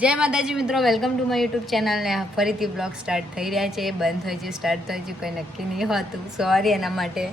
જય માતાજી મિત્રો, welcome to my YouTube channel. ને ફરીથી બ્લોગ સ્ટાર્ટ થઈ રહ્યા છે, બંધ થઈ છે, સ્ટાર્ટ થઈ છે, કંઈ નક્કી નહીં હોતું. સોરી એના માટે.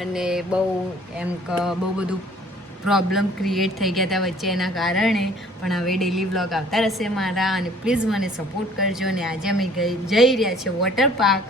અને બહુ બધું પ્રોબ્લેમ ક્રિએટ થઈ ગયા હતા વચ્ચે, એના કારણે. પણ હવે ડેલી બ્લોગ આવતા રહેશે મારા, અને પ્લીઝ મને સપોર્ટ કરજો. અને આજે અમે જઈ રહ્યા છીએ વોટર પાર્ક.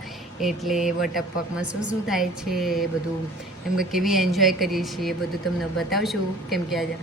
એટલે વોટર પાર્કમાં શું શું થાય છે એ બધું, એમ કે કેવી એન્જોય કરીએ છીએ એ બધું તમને બતાવશું. કેમ કે આજે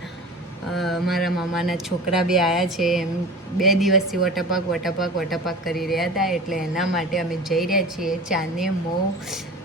મારા મામાના છોકરા બી આવ્યા છે, એમ 2 દિવસથી વોટર પાર્ક કરી રહ્યા હતા. એટલે એના માટે અમે જઈ રહ્યા છીએ ચાને મો.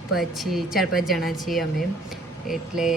પછી 4-5 જણા છીએ અમે. એટલે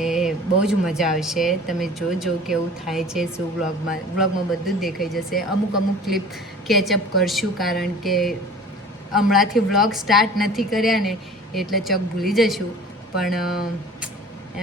બહુ જ મજા આવશે. તમે જોજો કેવું થાય છે, શું વ્લોગમાં બધું જ દેખાઈ જશે. અમુક ક્લિપ કેચઅપ કરશું, કારણ કે હમણાંથી વ્લોગ સ્ટાર્ટ નથી કર્યા ને, એટલે ચોક ભૂલી જશું. પણ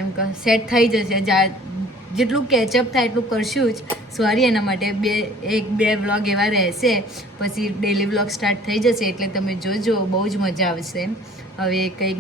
એમ સેટ થઈ જશે. જેટલું કેચઅપ થાય એટલું કરશું જ. સોરી એના માટે. 1-2 વ્લોગ એવા રહેશે, પછી ડેલી વ્લોગ સ્ટાર્ટ થઈ જશે. એટલે તમે જોજો, બહુ જ મજા આવશે. હવે કંઈક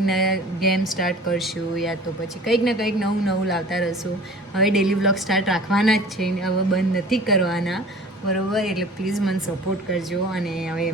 ગેમ સ્ટાર્ટ કરશું, યા તો પછી કંઈક ને કંઈક નવું લાવતા રહીશું. હવે ડેલી વ્લોગ સ્ટાર્ટ રાખવાના જ છે, હવે બંધ નથી કરવાના, બરાબર? એટલે પ્લીઝ મને સપોર્ટ કરજો. અને હવે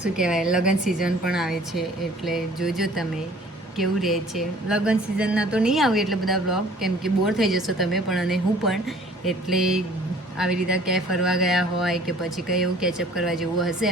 શું કહેવાય, લગ્ન સિઝન પણ આવે છે, એટલે જોજો તમે કેવું રહે છે. લગ્ન સિઝનના તો નહીં આવે એટલે બધા વ્લોગ, કેમ કે બોર થઈ જશો તમે પણ અને હું પણ. એટલે આવી રીતે ક્યાંય ફરવા ગયા હોય કે પછી કંઈ એવું કેચઅપ કરવા જેવું હશે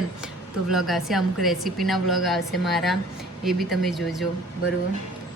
તો વ્લોગ આવશે. અમુક રેસીપીના વ્લોગ આવશે મારા, એ બી તમે જોજો, બરાબર?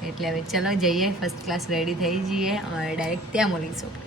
એટલે હવે ચલો જઈએ, ફર્સ્ટ ક્લાસ રેડી થઈ જઈએ અને ડાયરેક્ટ ત્યાં મળીશું.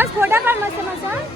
बस फोटा पर मस्त मस्त.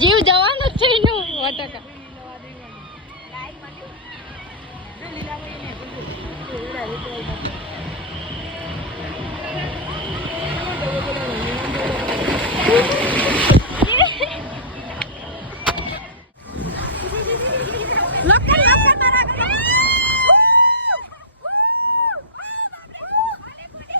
જીવ જવાનો છે એનું વટકા.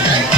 જાય